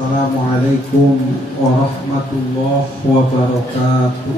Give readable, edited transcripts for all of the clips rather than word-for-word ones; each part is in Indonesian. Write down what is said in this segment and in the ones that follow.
Assalamualaikum warahmatullahi wabarakatuh.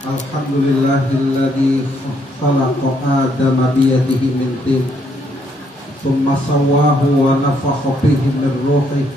Alhamdulillahilladzi khalaqa Adama biyadihi min tin thumma sawwahu wa nafakha fihi min ruhihi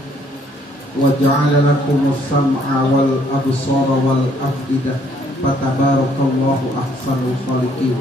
wa ja'ala lakumus sam'a wal absara wal af'idah fatabarakallahu ahsanul khaliqin.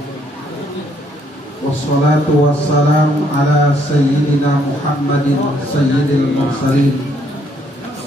Wassalatu wassalamu ala sayyidina Muhammadin sayyidil mursalin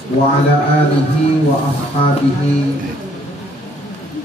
wa ala alihi wa ashabihi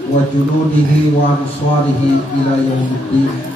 wa junudihi wa ansarihi ila yaumiddin.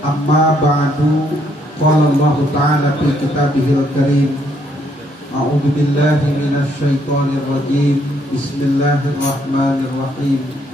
Amma ba'du, qala Allah ta'ala fi kitabihil karim, a'udzu billahi minasy syaithanir rajim, bismillahirrahmanirrahim.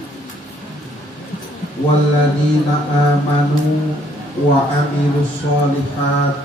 Walladzina amanu wa amilus sholihat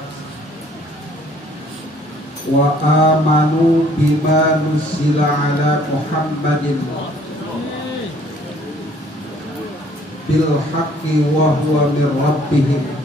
wa amanu bima nuzila ala Muhammadin bil haqqi wa huwa min rabbihim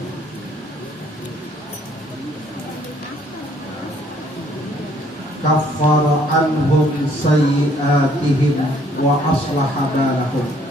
kaffara anhum sayyi'atihim wa aslaha balahum.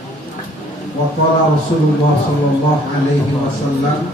Wa qala Rasulullah sallallahu alaihi wasallam,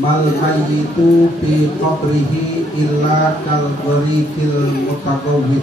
mal mayyitu fi qabrihi illa kal gharikil mutagawwid,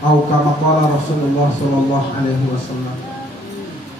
atau kama qala Rasulullah sallallahu alaihi wasallam.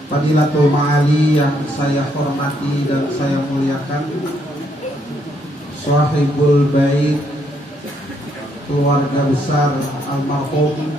Fadilatul ma'ali yang saya hormati dan saya muliakan, sahibul bait, keluarga besar almarhum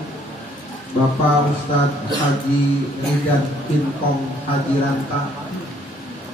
Bapak Ustadz Haji Ridan Kinkong Haji Ranta,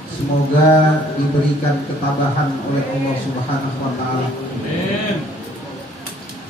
semoga diberikan ketabahan oleh Allah Subhanahu wa Ta'ala.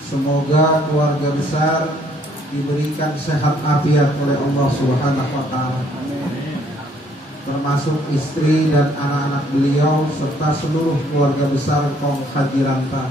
Semoga keluarga besar diberikan sehat afiat oleh Allah Subhanahu wa Ta'ala, termasuk istri dan anak-anak beliau serta seluruh keluarga besar Kong Haji Ranta.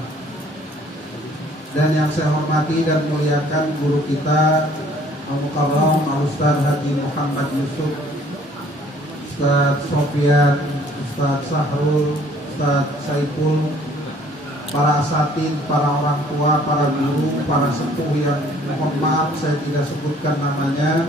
Dan yang saya hormati dan muliakan guru kita Al-Mukarram Al-Ustaz Haji Muhammad Yusuf, Ustaz Sofyan, Ustaz Sahrul, Ustaz Saiful, para asatid, para orang tua, para guru, para sepuh yang mohon maaf saya tidak sebutkan namanya,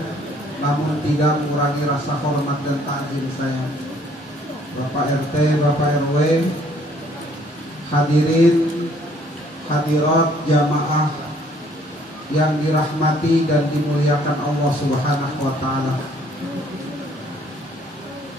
namun tidak mengurangi rasa hormat dan ta'zim saya. Bapak RT, Bapak RW, hadirin hadirat jamaah yang dirahmati dan dimuliakan Allah Subhanahu wa Ta'ala.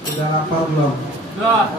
Sudah lapar belum? Sudah.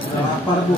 Sudah lapar Bu.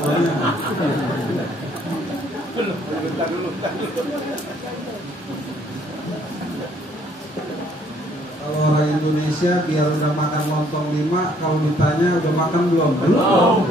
Kalau orang Indonesia biar udah makan lontong 5, kalau ditanya udah makan belum? Belum.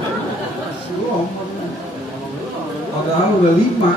Padahal udah 5.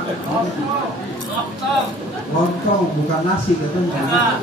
Lontong bukan nasi katanya.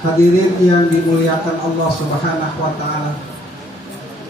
Hadirin yang dimuliakan Allah Subhanahu wa Ta'ala,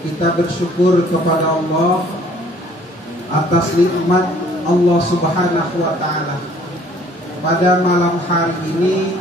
kita bersyukur kepada Allah atas nikmat Allah Subhanahu wa Ta'ala. Pada malam hari ini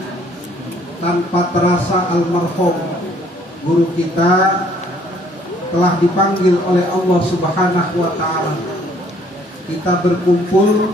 tanpa terasa almarhum guru kita telah dipanggil oleh Allah Subhanahu wa Ta'ala. Kita berkumpul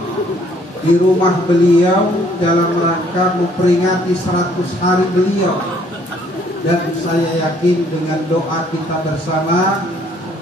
di rumah beliau dalam rangka memperingati 100 hari beliau. Dan saya yakin dengan doa kita bersama,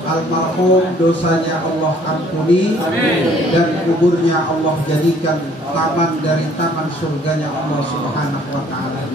almarhum dosanya Allah ampuni, dan kuburnya Allah jadikan taman dari taman surganya Allah Subhanahu wa Ta'ala.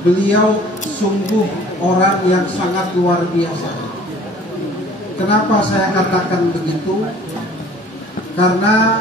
Beliau sungguh orang yang sangat luar biasa. Kenapa saya katakan begitu? Karena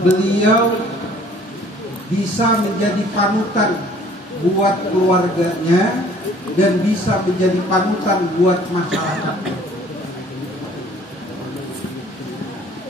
beliau bisa menjadi panutan buat keluarganya dan bisa menjadi panutan buat masyarakat.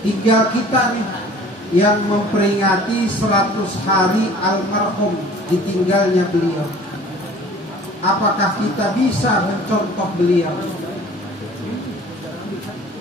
Tinggal kita nih yang memperingati 100 hari almarhum ditinggalnya beliau. Apakah kita bisa mencontoh beliau?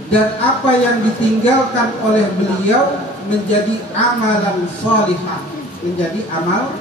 Dan apa yang ditinggalkan oleh beliau menjadi amalan salihah, menjadi amal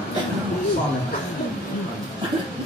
saleh.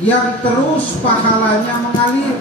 yang terus pahalanya mengalir.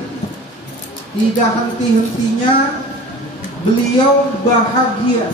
Tidak henti-hentinya beliau bahagia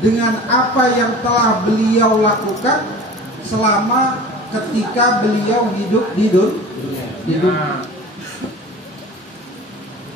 dengan apa yang telah beliau lakukan selama ketika beliau hidup di dunia.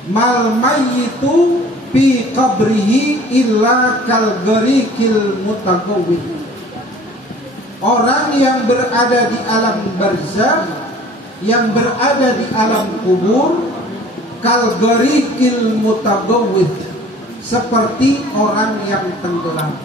Mal mayyitu fi qabrihi illa kal gharikil mutaqawwid. Orang yang berada di alam barzakh, yang berada di alam kubur, kal gharikil mutaqawwid, seperti orang yang tenggelam.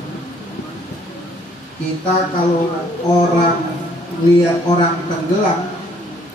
Kita kalau orang lihat orang tenggelam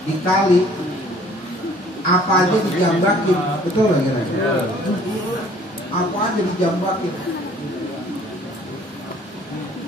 di kali, apa aja dijambakin, betul nggak kira-kira? Apa aja dijambakin.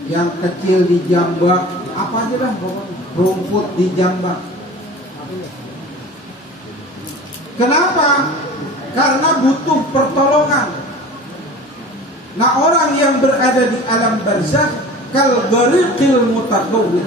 Yang kecil dijambak, apa aja dah, rumput dijambak. Kenapa? Karena butuh pertolongan. Nah, orang yang berada di alam barzakh kal ghariqil mutaqawwid.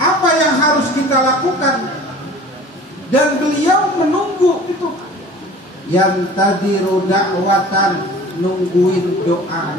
Apa yang harus kita lakukan? Dan beliau menunggu itu. Yang tadiru da'watan, nungguin doa.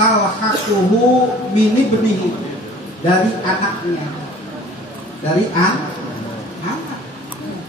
Talhaquhu min ibnihi, dari anaknya. Dari anak.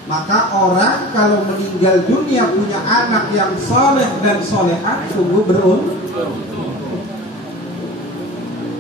Maka orang kalau meninggal dunia punya anak yang soleh dan solehah, sungguh beruntung.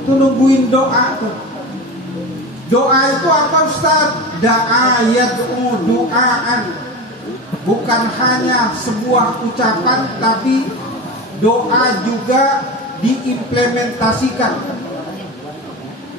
Itu nungguin doa tuh. Doa itu apa Ustaz? Da'a yad'u du'aan. Bukan hanya sebuah ucapan, tapi doa juga diimplementasikan.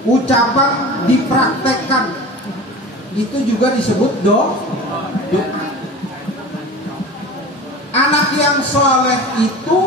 Ucapan dipraktekkan. Itu juga disebut doa. Anak yang soleh itu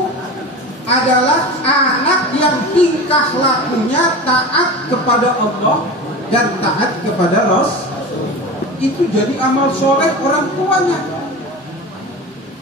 adalah anak yang tingkah lakunya taat kepada Allah dan taat kepada Rasul. Itu jadi amal soleh orang tuanya.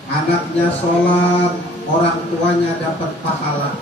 Anaknya sholat, orang tuanya dapat pahala.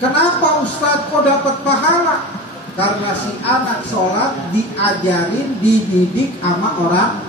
Kenapa Ustadz kok dapat pahala? Karena si anak sholat diajarin, dididik sama orang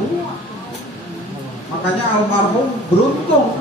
tua. Makanya almarhum beruntung.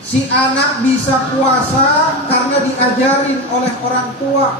Si anak bisa puasa karena diajarin oleh orang tua.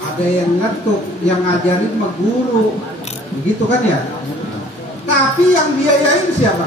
Ada yang ngetuk, yang ngajarin mah guru. Begitu kan ya? Tapi yang biayain siapa?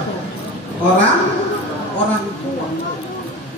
Orang tua.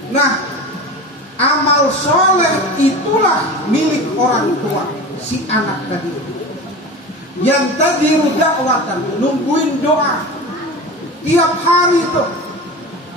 Nah, amal soleh itulah milik orang tua si anak tadi. Yang tadi da'watan, nungguin doa tiap hari itu.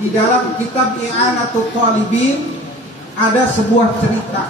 Di dalam kitab I'anatul Talibin ada sebuah cerita.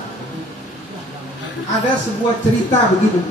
Ada sebuah cerita begini.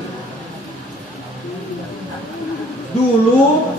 Dulu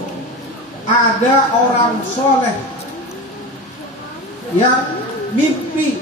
ada orang soleh yang mimpi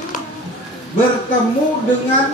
bertemu dengan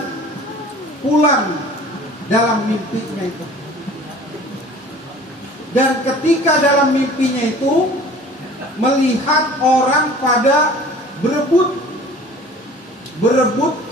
Fulan dalam mimpinya itu. Dan ketika dalam mimpinya itu melihat orang pada berebut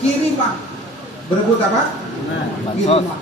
kiriman. Berebut apa? Kiriman.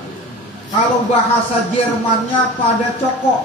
Kalau bahasa Jermannya pada cokok.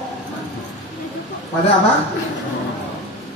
Pada apa?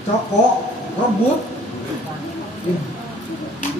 Cokok, rebut.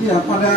Iya, pada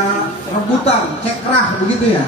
rebutan, cekrah begitu ya.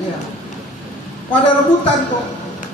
Iya. Pada rebutan kok.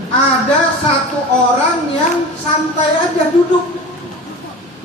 Ada satu orang yang santai aja duduk.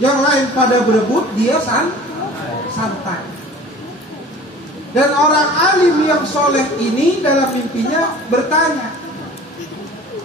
Yang lain pada berebut, dia santai. Dan orang alim yang soleh ini dalam mimpinya bertanya,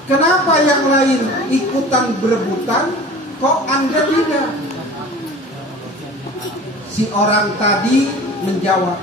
kenapa yang lain ikutan berebutan, kok Anda tidak? Si orang tadi menjawab,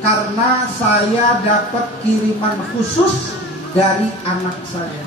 karena saya dapat kiriman khusus dari anak saya.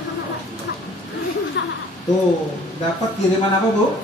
Tuh, dapat kiriman apa Bu?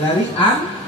Dari anak.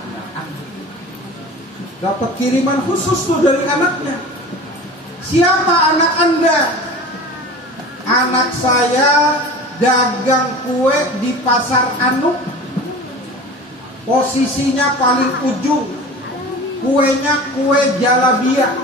Dapat kiriman khusus tuh dari anaknya. Siapa anak Anda? Anak saya dagang kue di pasar Anuk. Posisinya paling ujung. Kuenya kue jalabia.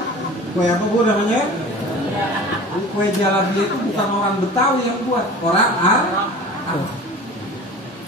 Kue apa Bu namanya? Kue jalabia itu bukan orang Betawi yang buat, orang Arab.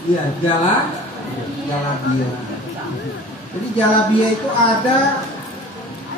Iya, jalabia. Jadi jalabia itu ada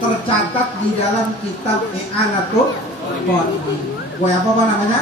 tercatat di dalam kitab I'anatul Talibin. Kue apa namanya?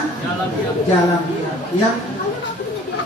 Jalabia. Yang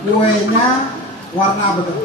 kuenya warna apa tuh?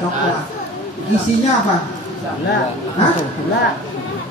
Coklat. Isinya apa? Hah?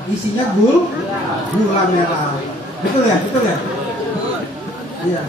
Isinya gula merah. Betul ya? Iya.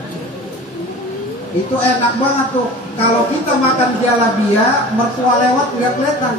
Itu enak banget tuh. Kalau kita makan jalabia, mertua lewat nggak kelihatan.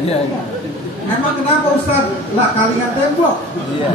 Iya. Memang kenapa Ustaz? Lah kalian tembok. Iya.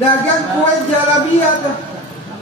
Dagang kue jalabia tuh.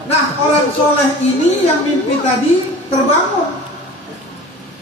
Nah, orang soleh ini yang mimpi tadi terbangun.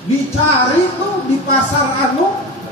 Dicari tuh di pasar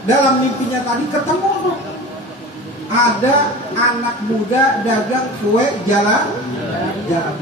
dalam mimpinya tadi ketemu tuh. Ada anak muda dagang kue jalabia.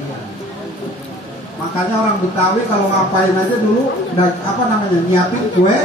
Makanya orang Betawi kalau ngapain aja dulu nyiapin kue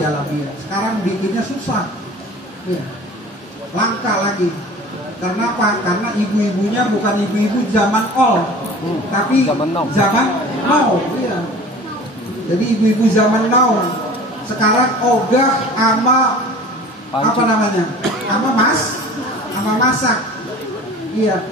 jalabia. Sekarang bikinnya susah. Ya. Langka lagi. Kenapa? Karena ibu-ibunya bukan ibu-ibu zaman tapi zaman now. Iya. Jadi ibu-ibu zaman now sekarang ogah ama ama masak. Iya.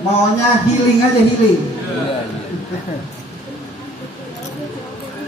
Maunya healing aja.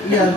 Iya.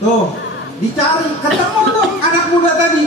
Tuh, dicari, ketemu tuh anak muda tadi.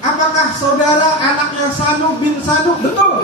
Apakah saudara anaknya Sanu bin Sanu? Betul.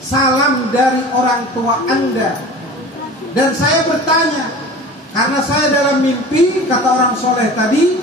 Salam dari orang tua Anda. Dan saya bertanya, karena saya dalam mimpi, kata orang soleh tadi,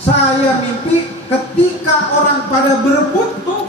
saya mimpi ketika orang pada berebut tuh,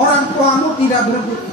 orang tuamu tidak berebut.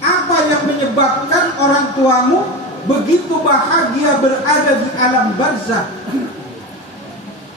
Apa yang menyebabkan orang tuamu begitu bahagia berada di alam barzakh?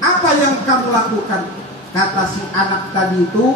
Apa yang kamu lakukan? Kata si anak tadi itu,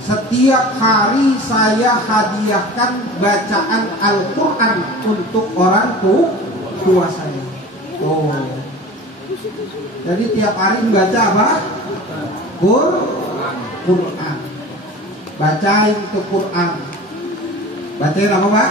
setiap hari saya hadiahkan bacaan Al-Quran untuk orang tua saya. Oh, jadi tiap hari membaca apa? Quran. Bacain tuh Quran. Bacain apa, Pak?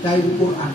Bacain Quran.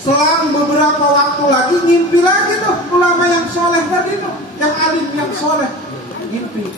Selang beberapa waktu lagi ngimpi lagi tuh ulama yang soleh tadi tuh, yang alim yang soleh ngimpi.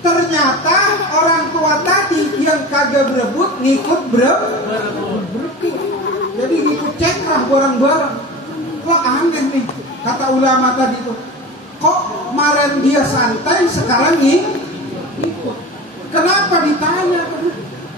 Ternyata orang tua tadi yang kagak berebut ngikut berebut. Jadi ngikut cekrah bareng-bareng. Kok aneh nih, kata ulama tadi tuh. Kok kemarin dia santai, sekarang ngikut. Kenapa ditanya?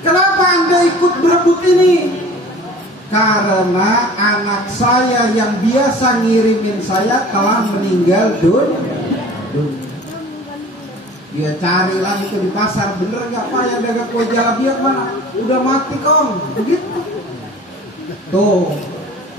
Kenapa Anda ikut berebut ini? Karena anak saya yang biasa ngirimin saya telah meninggal dunia. Dia cari lagi tuh di pasar, bener nggak Pak yang dagang kue jalabia mana? Udah mati Kong, begitu. Tuh,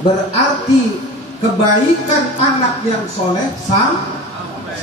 berarti kebaikan anak yang soleh sampai.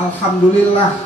Alhamdulillah,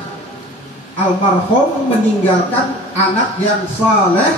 almarhum meninggalkan anak yang soleh.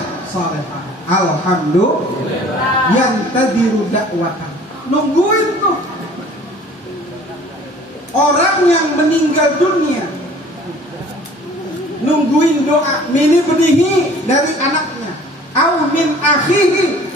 Alhamdulillah. Yang tadiru dakwatan. Nungguin tuh orang yang meninggal dunia, nungguin doa mini benihi dari anaknya, au min akhihi,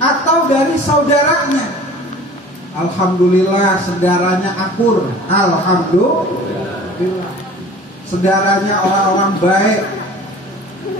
atau dari saudaranya. Alhamdulillah, saudaranya akur. Alhamdulillah, saudaranya orang-orang baik.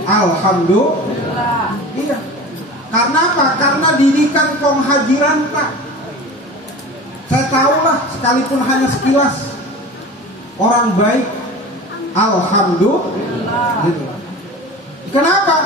Alhamdulillah. Iya. Karena apa? Karena didikan Kong Haji Ranta. Saya tahulah, sekalipun hanya sekilas, orang baik. Alhamdulillah. Kenapa?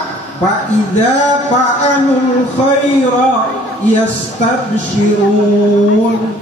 Fa'idza fa'anul khaira yastabshirun.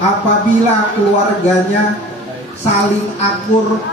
Apabila keluarganya saling akur,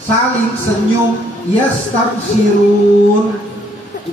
saling senyum, yastabshirun.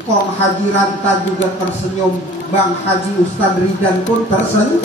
Kong Haji Ranta juga tersenyum, Bang Haji Ustadz Ridan pun tersenyum.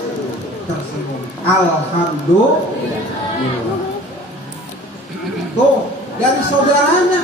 Alhamdulillah. Tuh, dari saudaranya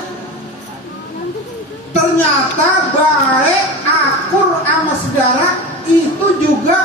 ternyata baik akur sama saudara itu juga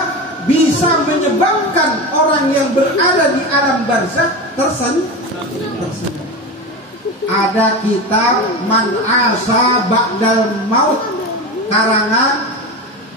bisa bisa menyebabkan orang yang berada di alam barzakh tersenyum. Ada kitab Man Asa Ba'dal Maut, karangan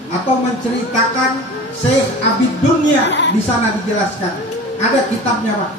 atau menceritakan Syekh Abid Dunya. Di sana dijelaskan, ada kitabnya Pak.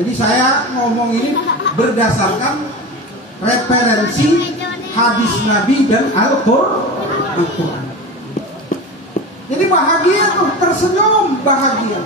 Jadi saya ngomong ini berdasarkan referensi hadis Nabi dan Al-Quran. Jadi bahagia tuh, tersenyum bahagia.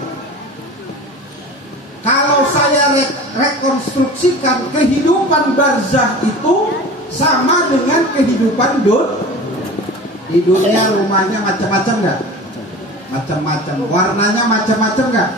Kalau saya rekonstruksikan kehidupan barzakh itu sama dengan kehidupan di dunia. Rumahnya macam-macam nggak? Macam-macam. Warnanya macam-macam nggak?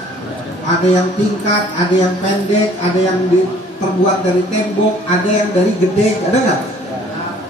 Ada yang tingkat, ada yang pendek, ada yang terbuat dari tembok, ada yang dari gede, ada nggak?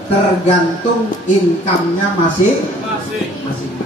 Tergantung income-nya masing-masing.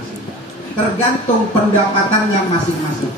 Tergantung pendapatannya masing-masing.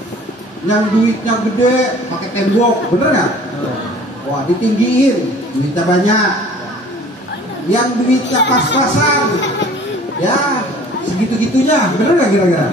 Yang duitnya gede pakai tembok, bener nggak? Wah, ditinggiin, duitnya banyak. Yang duitnya pas-pasan, ya segitu-gitunya, bener nggak kira-kira?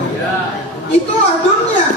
Itulah dunia.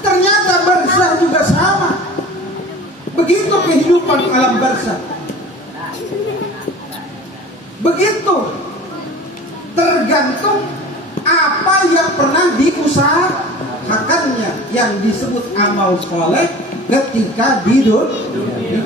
Ternyata barzakh juga sama. Begitu kehidupan alam barzakh. Begitu. Tergantung apa yang pernah diusahakannya, yang disebut amal soleh ketika di dunia.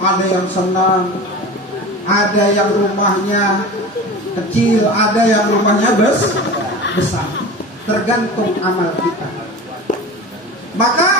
Ada yang senang, ada yang rumahnya kecil, ada yang rumahnya besar. Tergantung amal kita. Maka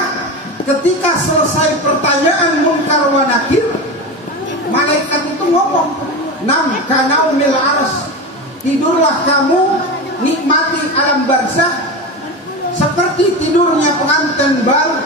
ketika selesai pertanyaan Munkar wa Nakir, malaikat itu ngomong, "Nam kanaumil ars." Tidurlah kamu, nikmati alam barzakh seperti tidurnya pengantin baru,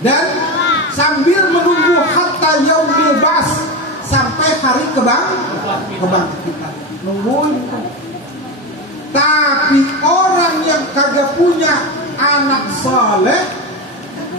dan sambil menunggu hatta yaumil ba'ts, sampai hari kebangkitan. Nungguin. Tapi orang yang kagak punya anak soleh,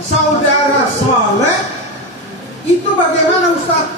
saudara soleh, itu bagaimana Ustaz?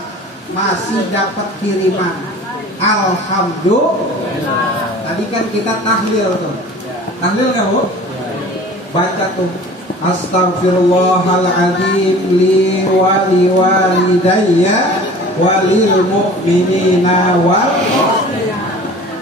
Masih dapat kiriman. Alhamdulillah. Tadi kan kita tahlil tuh. Tahlil nggak Bu? Baca tuh. Astaghfirullahaladzim li walidayya walil mu'minina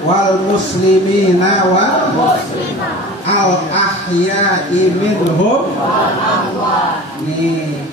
wal muslimina wal al ahya'i minhum. Nih,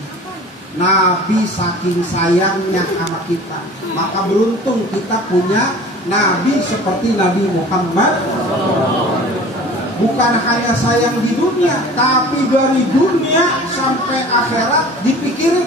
Nabi saking sayangnya sama kita, maka beruntung kita punya Nabi seperti Nabi Muhammad. Bukan hanya sayang di dunia, tapi dari dunia sampai akhirat dipikirin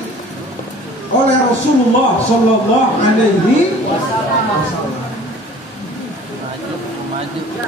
oleh Rasulullah Sallallahu Alaihi Wasallam.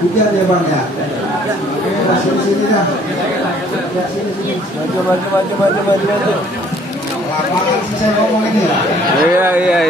Hujan ya Bang ya. Sini dah. Sini. Maju. Lapangan sih saya ngomong ini ya. Iya.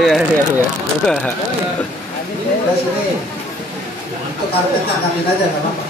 Dari sini. Untuk karpetnya angkatin aja nggak apa-apa.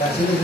Dari sini.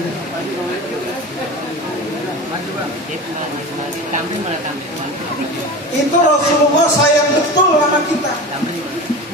Itu Rasulullah sayang betul sama kita.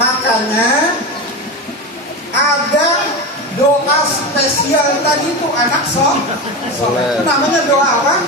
Makanya ada doa spesial tadi itu anak soleh. Namanya doa apa?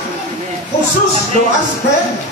Khusus doa spesial.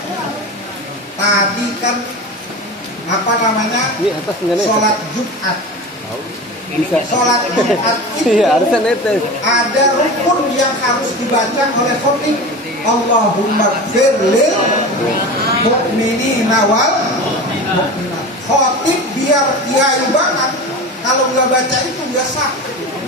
Tadi kan apa namanya? Sholat Jumat. Sholat Jumat itu ada rukun yang harus dibaca oleh khotib. Allahumma firlil mu'minina wal mu'minat. Khotib biar kiai banget. Kalau nggak baca itu nggak sah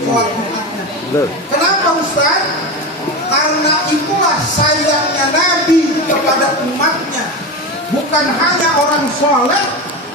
sholat Jumatnya. Kenapa Ustaz? Karena itulah sayangnya Nabi kepada umatnya. Bukan hanya orang soleh,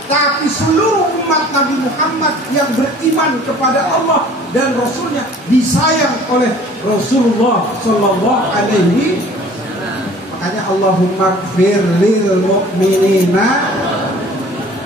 tapi seluruh umat Nabi Muhammad yang beriman kepada Allah dan Rasulnya disayang oleh Rasulullah Sallallahu Alaihi Wasallam. Makanya Allahumma gfir lil mu'minina.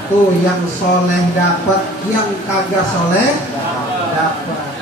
Tuh yang soleh dapat, yang kagak soleh dapat.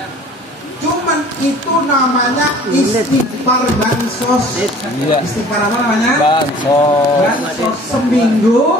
Cuman itu namanya istighfar bansos. Istighfar apa namanya? Bansos seminggu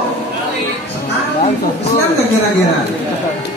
sekali. Kesian gak kira-kira?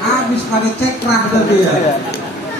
Habis pada cekrah tadi ya.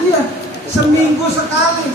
Iya, seminggu sekali.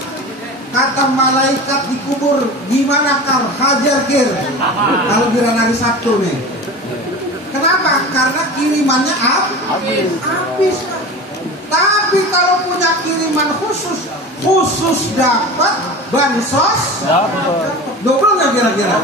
kata malaikat dikubur, gimana kal? Hajar kir. Kalau giliran hari Sabtu nih. Kenapa? Karena kirimannya habis. Tapi kalau punya kiriman khusus dapat bansos, double nggak kira-kira?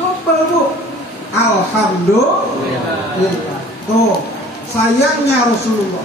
Double bu. Alhamdulillah. Tuh, sayangnya Rasulullah.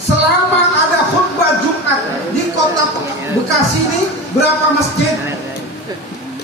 Selama ada khutbah Jumat di kota Bekasi ini berapa masjid?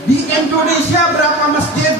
Di Indonesia berapa masjid?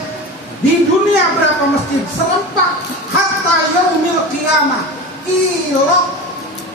Di dunia berapa masjid? Serempak hatta yaumil qiyamah. Ilok,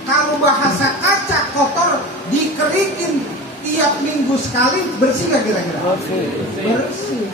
kalau bahasa kaca kotor dikeringin tiap minggu sekali, bersih gak kira-kira? Bersih.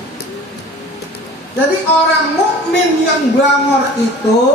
Jadi orang mukmin yang bangor itu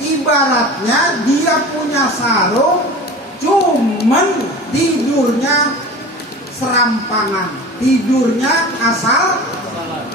ibaratnya dia punya sarung, cuman tidurnya serampangan, tidurnya asal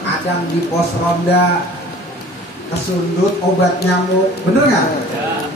kadang di pos ronda kesundut obat nyamuk, bener nggak?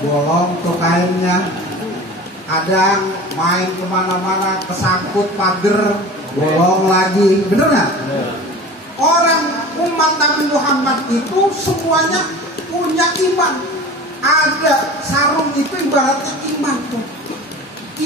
Bolong tuh kainnya, kadang main kemana-mana kesangkut pagar, bolong lagi, bener nggak? Orang umat Nabi Muhammad itu semuanya punya iman. Ada sarung itu ibaratnya iman tuh.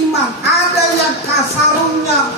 Iman. Ada yang sarungnya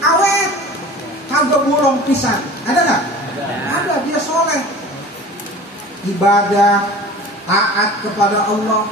awet, kagak bolong pisan. Ada nggak? Ada. Dia soleh. Ibadah, taat kepada Allah,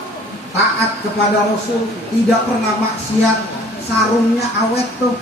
taat kepada Rasul, tidak pernah maksiat, sarungnya awet tuh.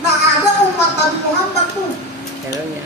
Nah ada umat Nabi Muhammad tuh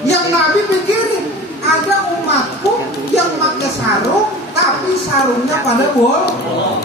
yang Nabi pikirin, ada umatku yang pakai sarung tapi sarungnya pada bolong.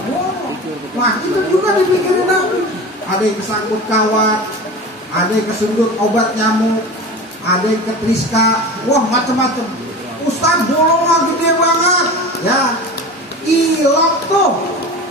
Nah itu juga dipikirin Nabi. Ada yang kesangkut kawat, ada yang kesundut obat nyamuk, ada yang ketriska, wah macam-macam. Ustaz bolongnya gede banget, ya ilok tuh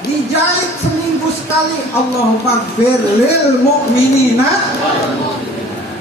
dijahit seminggu sekali. Allahumma gfir lil mu'minina.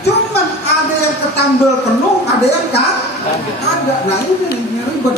Cuman ada yang ketambel penuh, ada yang kagak. Nah ini ribet.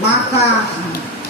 Maka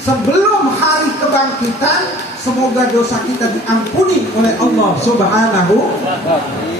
sebelum hari kebangkitan, semoga dosa kita diampuni oleh Allah Subhanahu.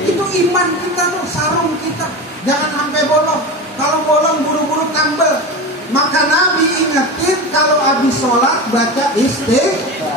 Itu iman kita tuh, sarung kita. Jangan sampai bolong. Kalau bolong buru-buru tambel. Maka Nabi ingetin kalau habis sholat baca istighfar.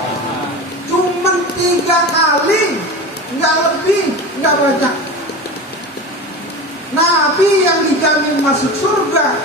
Cuman 3 kali, nggak lebih, nggak banyak. Nabi yang dijamin masuk surga,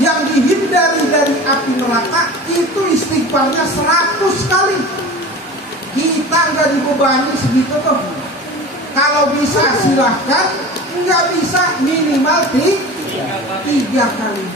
yang dihindari dari api neraka, itu istighfarnya 100 kali. Kita nggak dibebani segitu tuh. Kalau bisa silahkan, nggak bisa minimal 3 kali.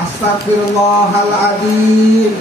Astagfirullahaladzim.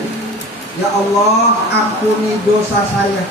Ya Allah, ampuni dosa saya.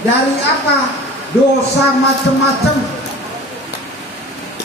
Dari apa? Dosa macam-macam.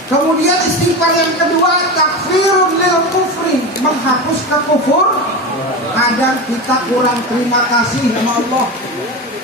Kemudian istighfar yang kedua, takfirun lil kufri, menghapus kekufur. Kadang kita kurang terima kasih sama Allah.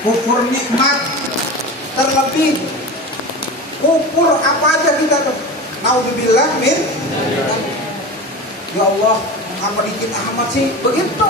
Kufur nikmat, terlebih kufur apa aja kita tuh. Naudzubillah min. Ya Allah, apa bikin Ahmad sih begitu?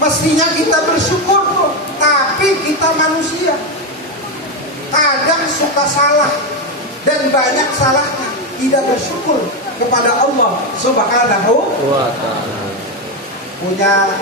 Mestinya kita bersyukur tuh, tapi kita manusia. Kadang suka salah dan banyak salahnya, tidak bersyukur kepada Allah Subhanahu wa ta'ala. Punya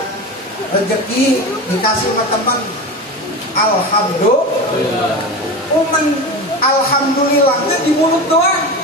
rezeki dikasih sama teman, alhamdulillah. Alhamdulillahnya di mulut doang.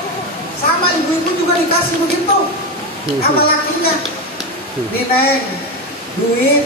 Sama ibu-ibu juga dikasih begitu sama lakinya. Nih Neng, duit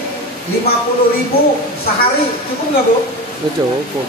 50.000 sehari, cukup nggak Bu? Cukup.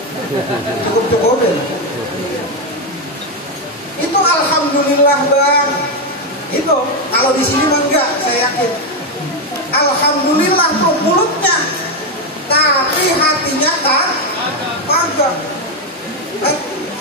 Cukup deh. Itu alhamdulillah Bang. Itu kalau di sini mah enggak, saya yakin. Alhamdulillah tuh mulutnya, tapi hatinya kan kagak.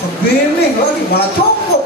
Segini lagi malah cukup.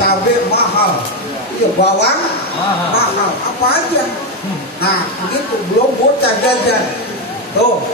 Cabai mahal, ya bawang mahal, apa aja. Nah begitu, belum bocah jajan tuh.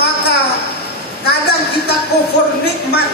Maka kadang kita kufur nikmat.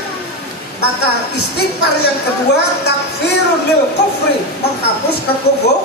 Maka istighfar yang kedua, takfirun lil kufri, menghapus kekufur.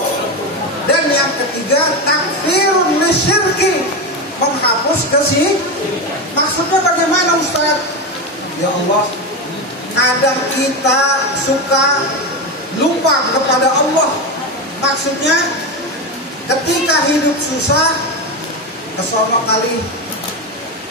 Dan yang ketiga, takfirun lisyirki, menghapus maksudnya bagaimana Ustaz? Ya Allah, kadang kita suka lupa kepada Allah. Maksudnya ketika hidup susah, kesono kali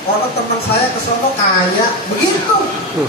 orang teman saya kesono kaya, begitu.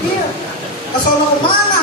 Iya. Kesono mana?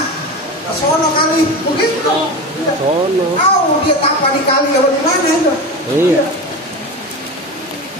Kesono kali, begitu. Iya. Oh, dia tanpa dikali apa di mana itu? Iya.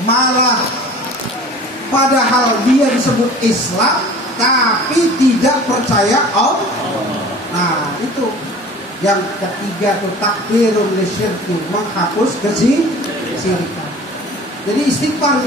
Malah padahal dia disebut Islam tapi tidak percaya Allah. Nah, itu yang ketiga tuh takfirun lisyirki, menghapus kesyirikan. Jadi istighfar.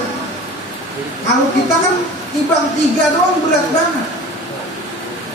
Kalau kita kan timbang 3 doang berat banget.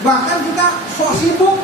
Bahkan kita sok sibuk,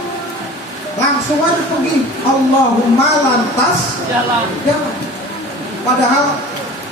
langsung aja pergi Allahumma lantas jalan. Padahal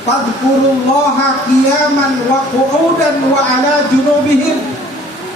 fadhkurullaha qiyaman wa qu'udan wa ala junubihim.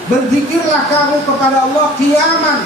Berzikirlah kamu kepada Allah qiyaman,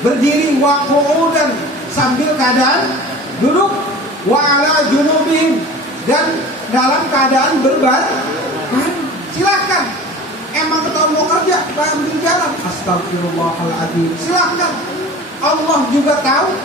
berdiri, wa qu'udan, sambil keadaan duduk, wa ala junubihim, dan dalam keadaan berbaring. Silakan. Emang ketahuan mau kerja, ambil jalan. Astagfirullahaladzim. Silakan. Allah juga tahu.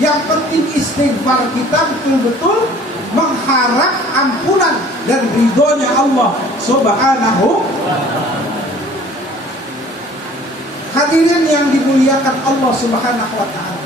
Yang penting istighfar kita betul-betul mengharap ampunan dan ridhonya Allah Subhanahu. Hadirin yang dimuliakan Allah Subhanahu wa ta'ala,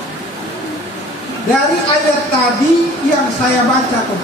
dari ayat tadi yang saya baca tuh,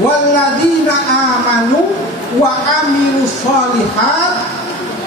walladzina amanu wa amilus sholihat,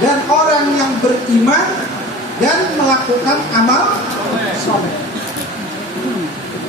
dan orang yang beriman dan melakukan amal saleh.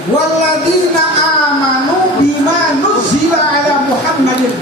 Walladzina amanu bima nuzila ala Muhammadin,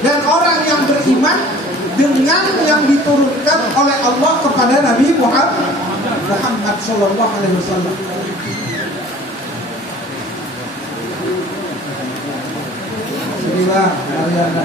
dan orang yang beriman dengan yang diturunkan oleh Allah kepada Nabi Muhammad sallallahu alaihi wasallam. Bismillah, Mariana.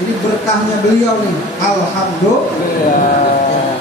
Ini berkahnya beliau nih. Alhamdulillah.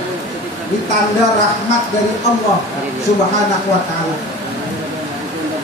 Ini tanda rahmat dari Allah Subhanahu wa ta'ala.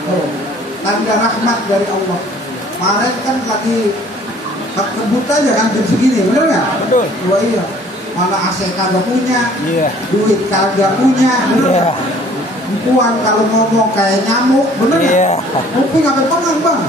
Oh, tanda rahmat dari Allah. Kemarin kan lagi kebut aja kan jam segini, bener nggak? Betul. Wah, iya. Mana AC kagak punya, duit kagak punya, bener nggak? Puan kalau ngomong kayak nyamuk, bener nggak? Kuping sampai pengang bang.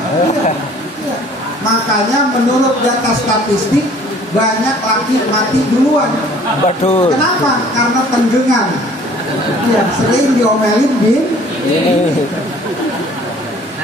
Iya. Makanya menurut data statistik banyak laki mati duluan. Betul. Kenapa? Karena tenggengan. Iya, sering diomelin bin.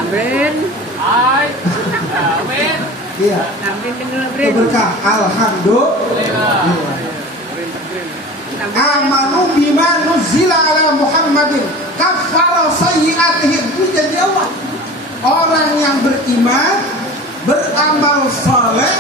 Amin. Hai. Amin. Iya. Itu berkah. Alhamdulillah. Amanu bima nuzila ala Muhammadin kaffara sayyi'atihim. Itu janji Allah. Orang yang beriman, beramal saleh,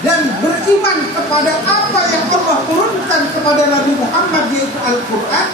dan beriman kepada apa yang Allah turunkan kepada Nabi Muhammad, yaitu Al-Quran,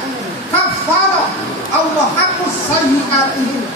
kafara, Allah hapus sayyi'atihim,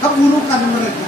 keburukan mereka.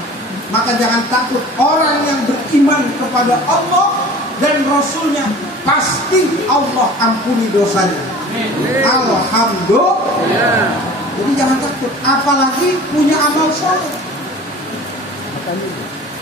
Maka jangan takut, orang yang beriman kepada Allah dan Rasulnya pasti Allah ampuni dosanya. Alhamdulillah. Jadi jangan takut, apalagi punya amal saleh.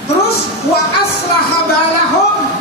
Terus wa aslaha balahum,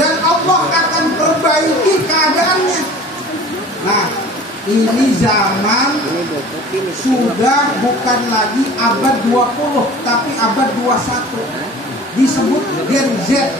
dan Allah akan perbaiki keadaannya. Nah, ini zaman sudah bukan lagi abad 20 tapi abad 21. Disebut Gen Z.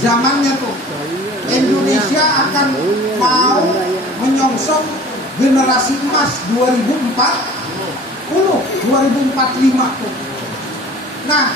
Zamannya tuh Indonesia akan mau menyongsong generasi emas 2045 tuh. Nah,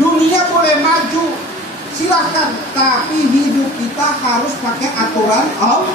dunia boleh maju, silakan, tapi hidup kita harus pakai aturan Allah,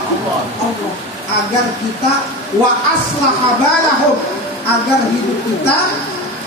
agar kita wa aslaha balahum, agar hidup kita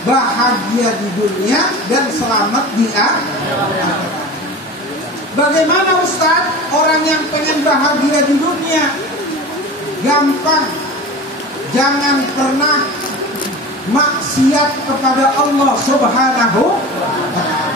bahagia di dunia dan selamat di akhirat. Bagaimana Ustaz orang yang pengen bahagia di dunia? Gampang, jangan pernah maksiat kepada Allah Subhanahu wa ta'ala.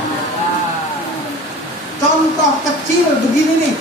Contoh kecil begini nih,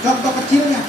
contoh kecilnya.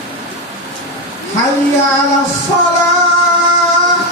Hayya 'alas shalah.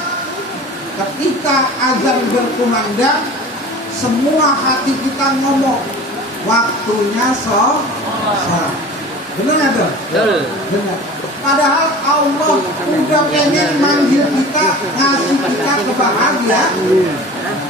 Ketika azan berkumandang, semua hati kita ngomong, waktunya sholat. Benar nggak tuh? Benar. Padahal Allah udah pengen manggil kita, ngasih kita kebahagiaan.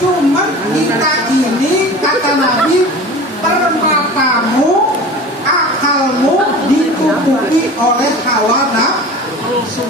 Cuman kita ini, kata Nabi, permatamu, akalmu ditutupi oleh hawa nafsu.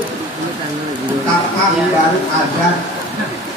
Tarah baru ada,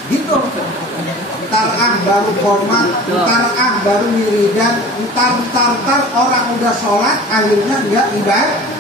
gitu. Tarah baru komat, tarah baru wiridan, tar orang udah sholat, akhirnya enggak ibadah.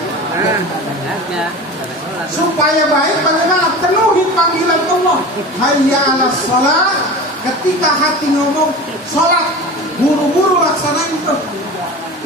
Supaya baik bagaimana? Penuhi panggilan Allah. Hayya 'alas shalah. Ketika hati ngomong sholat, buru-buru laksanain itu.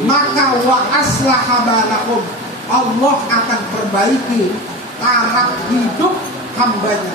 Maka wa aslaha balakum, Allah akan perbaiki taraf hidup hambanya.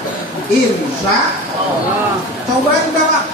Insya Allah. Cobain Bapak.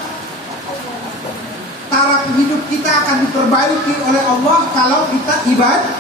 Taraf hidup kita akan diperbaiki oleh Allah kalau kita ibadah.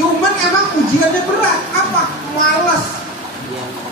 Cuman emang ujiannya berat. Apa? Malas.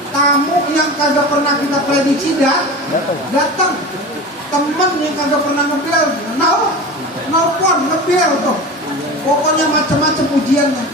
Tamu yang kagak pernah kita prediksi datang. Temen yang kagak pernah ngebel, nelpon ngebel tuh. Pokoknya macam-macam ujiannya.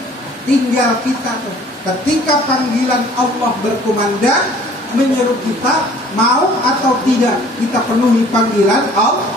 Tinggal kita tuh. Ketika panggilan Allah berkumandang menyeru kita, mau atau tidak kita penuhi panggilan Allah.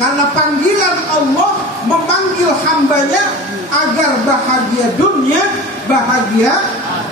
Karena panggilan Allah memanggil hambanya agar bahagia dunia, bahagia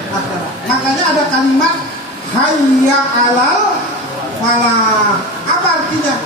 akhirat. Makanya ada kalimat hayya 'alal falah. Apa artinya?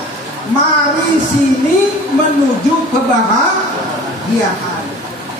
Mari sini menuju kebahagiaan.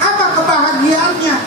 Apa kebahagiaannya?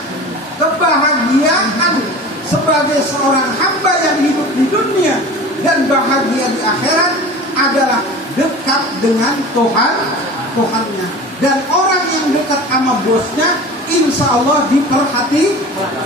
Kebahagiaan sebagai seorang hamba yang hidup di dunia dan bahagia di akhirat adalah dekat dengan Tuhannya. Dan orang yang dekat sama bosnya, insya Allah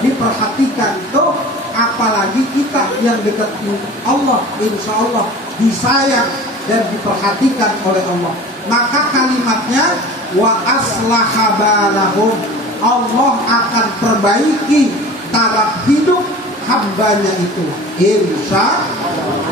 diperhatikan tuh. Apalagi kita yang dekat Allah, insya Allah disayang dan diperhatikan oleh Allah. Maka kalimatnya wa aslaha balahum, Allah akan perbaiki taraf hidup hambanya itu, insya Allah.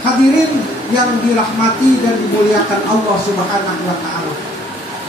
Hadirin yang dirahmati dan dimuliakan Allah Subhanahu wa ta'ala.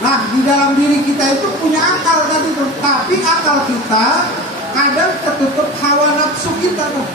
Nah, di dalam diri kita itu punya akal tadi tuh, tapi akal kita kadang tertutup hawa nafsu kita tuh.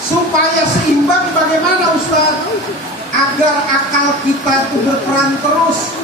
Supaya seimbang bagaimana Ustaz? Agar akal kita itu berperan terus.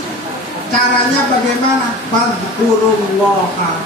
Caranya bagaimana? Fadhkurullaha.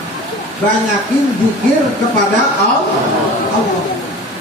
Banyakin zikir kepada Allah.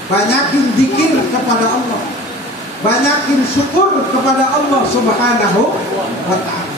Banyakin zikir kepada Allah. Banyakin syukur kepada Allah Subhanahu wa ta'ala.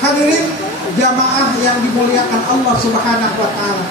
Hadirin jamaah yang dimuliakan Allah Subhanahu wa ta'ala.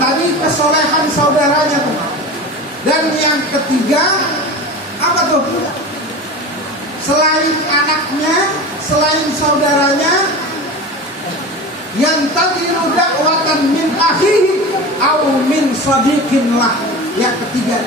Tadi kesolehan saudaranya tuh. Dan yang ketiga apa tuh? Selain anaknya, selain saudaranya, yang tadiru da'watan min akhihi aw min sadiqin lah. Yang ketiga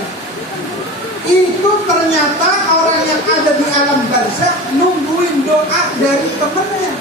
itu ternyata orang yang ada di alam barzakh nungguin doa dari temannya.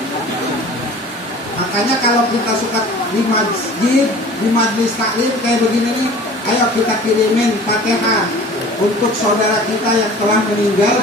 Makanya kalau kita suka di masjid, di majlis taklim kayak begini nih, ayo kita kirimin Fatihah untuk saudara kita yang telah meninggal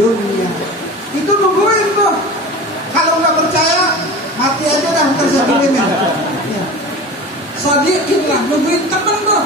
dunia. Itu nungguin tuh. Kalau nggak percaya, mati aja dah ntar saya kirimin. Ya. Sadiqin lah, nungguin temen tuh.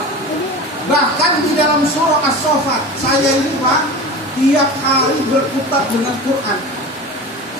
Bahkan di dalam surah As-Saffat, saya ini Pak tiap hari berkutat dengan Quran.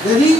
Jadi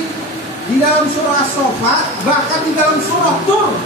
di dalam surah As-Saffat, bahkan di dalam surah Tur,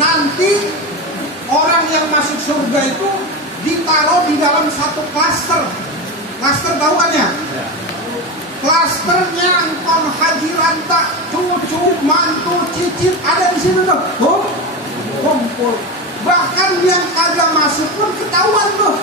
nanti orang yang masuk surga itu ditaruh di dalam satu klaster. Klaster tahu kan ya? Klasternya engkau haji ranta, cucu, mantu, cicit ada di sini tuh. Kumpul. Bahkan yang kagak masuk pun ketahuan tuh.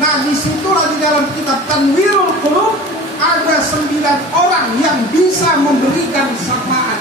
Nah disitulah di dalam kitab Tanwirul Qulub ada 9 orang yang bisa memberikan syafaat.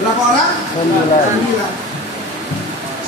Berapa orang? 9.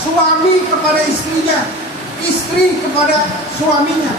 Suami kepada istrinya, istri kepada suaminya,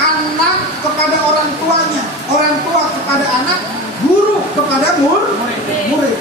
anak kepada orang tuanya, orang tua kepada anak, guru kepada murid.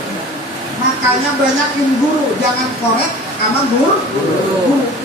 Makanya banyakin guru, jangan korek sama guru.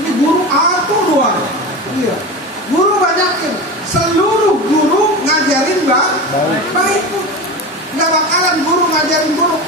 Ini guru aku doang. Iya. Guru banyakin. Seluruh guru ngajarin baik tuh. Nggak bakalan guru ngajarin guru.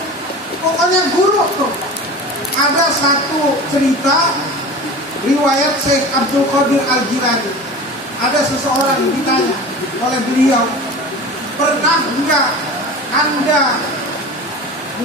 Pokoknya guru tuh. Ada satu cerita riwayat Syekh Abdul Qadir Al-Jilani. Ada seseorang ditanya oleh beliau, pernah enggak Anda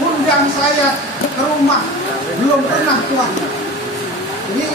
undang saya ke rumah? Belum pernah tuan. Jadi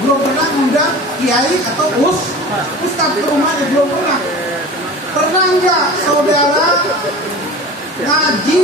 belum pernah undang kiai atau ustadz ke rumahnya, belum pernah. Pernah enggak saudara ngaji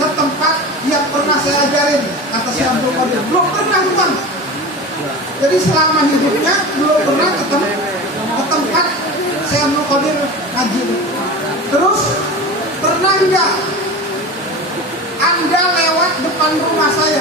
ke tempat yang pernah saya ajarin? Kata Syekh Abdul Qadir, belum pernah tuan. Jadi selama hidupnya belum pernah ke tempat Syekh Abdul Qadir ngaji. Terus pernah enggak Anda lewat depan rumah saya?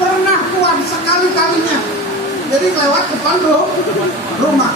Pernah tuan, sekali-kalinya. Jadi lewat depan rumah.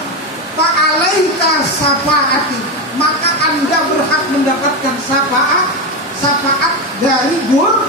Fa'alaika syafaati, maka Anda berhak mendapatkan syafaat dari guru.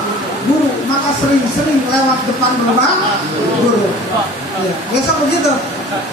Maka sering-sering lewat depan rumah guru. Ya, besok begitu.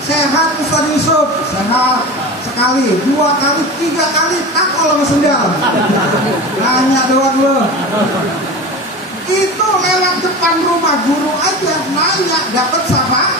Sehat Ustaz Yusuf? Sehat. Sekali, 2 kali, 3 kali takol sama sendal. Nanya doang lo. Itu lewat depan rumah guru aja nanya dapat syafaat.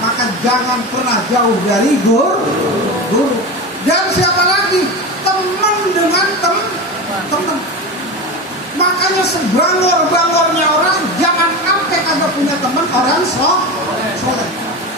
Maka jangan pernah jauh dari guru. Dan siapa lagi? Teman dengan teman. Makanya sebangor-bangornya orang jangan sampai kagak punya teman orang soleh.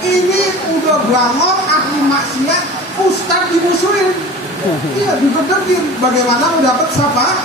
Ini udah bangor ahli maksiat, ustaz dimusuhin. Iya, digedekin. Bagaimana mau dapat syafaat?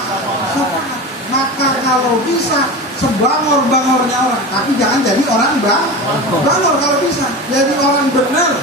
Maka kalau bisa sebangor-bangornya orang, tapi jangan jadi orang bangor kalau bisa. Jadi orang benar.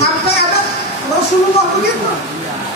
Sampai ada Rasulullah begitu.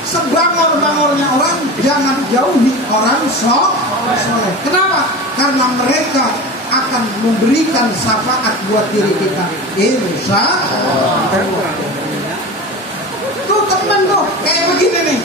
Sebangor-bangornya orang jangan jauhi orang soleh. Kenapa? Karena mereka akan memberikan syafaat buat diri kita. Insya Allah. Tuh teman tuh kayak begini nih.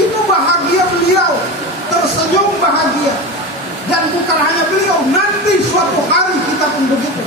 Itu bahagia beliau, tersenyum bahagia. Dan bukan hanya beliau, nanti suatu hari kita pun begitu.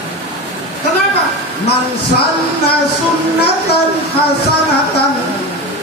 Kenapa? Man sanna sunnatan hasanatan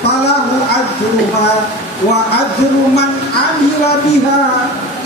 falahu ajruha wa ajru man amila biha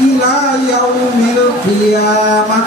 ila yaumil qiyamah.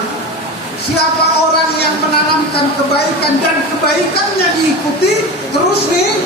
Siapa orang yang menanamkan kebaikan dan kebaikannya diikuti terus nih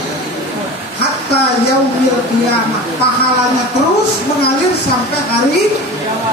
hatta yaumil qiyamah, pahalanya terus mengalir sampai hari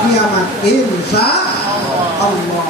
kiamat. Insya Allah.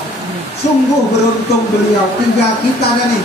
Sungguh beruntung beliau. Tinggal kita ada nih.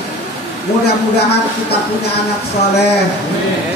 Mudah-mudahan kita punya anak soleh,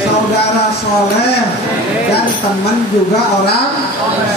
saudara soleh, dan teman juga orang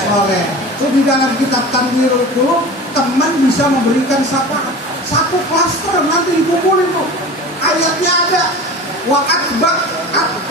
soleh. Itu di dalam kitab Tanwirul Qulub, teman bisa memberikan syafaat. Satu klaster nanti dikumpulin tuh. Ayatnya ada. Wa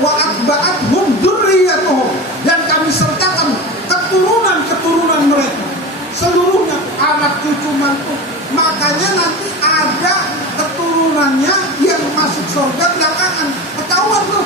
atba'athum dzurriyyatuhum, dan kami sertakan keturunan mereka seluruhnya, anak cucu mantu. Makanya nanti ada keturunannya yang masuk surga belakangan, ketahuan tuh.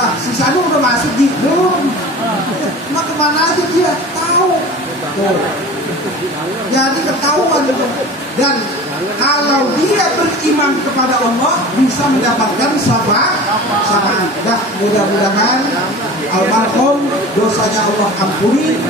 Lah sisanya udah masuk di belum. Cuma kemana aja dia tahu. Jadi ketahuan itu. Dan kalau dia beriman kepada Allah bisa mendapatkan syafaat. Dah mudah-mudahan almarhum dosanya Allah ampuni,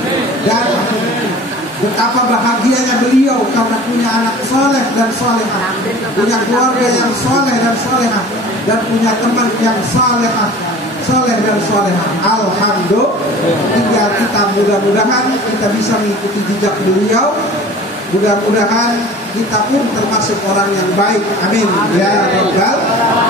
dan betapa bahagianya beliau karena punya anak soleh dan solehah, punya keluarga yang soleh dan solehah, dan punya teman yang soleh dan solehah. Alhamdulillah. Tinggal kita mudah-mudahan kita bisa mengikuti jejak beliau. Mudah-mudahan kita pun termasuk orang yang baik. Amin ya rabbal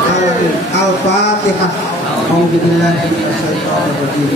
alamin. Al-Fatihah.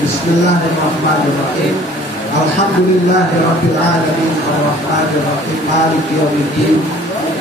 Bismillahirrahmanirrahim. Alhamdulillahirabbil alamin arrahmanir rahim maliki yaumiddin.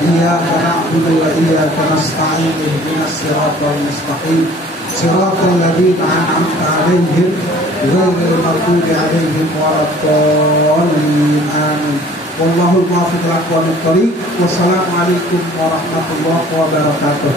Iyyaka na'budu wa iyyaka nasta'in ihdinas siratal mustaqim siratal ladzina an'amta 'alaihim ghairil maghdubi 'alaihim waladdallin. Amin. Wallahul muwaffiq ila aqwamit thoriq. Wassalamualaikum warahmatullahi wabarakatuh.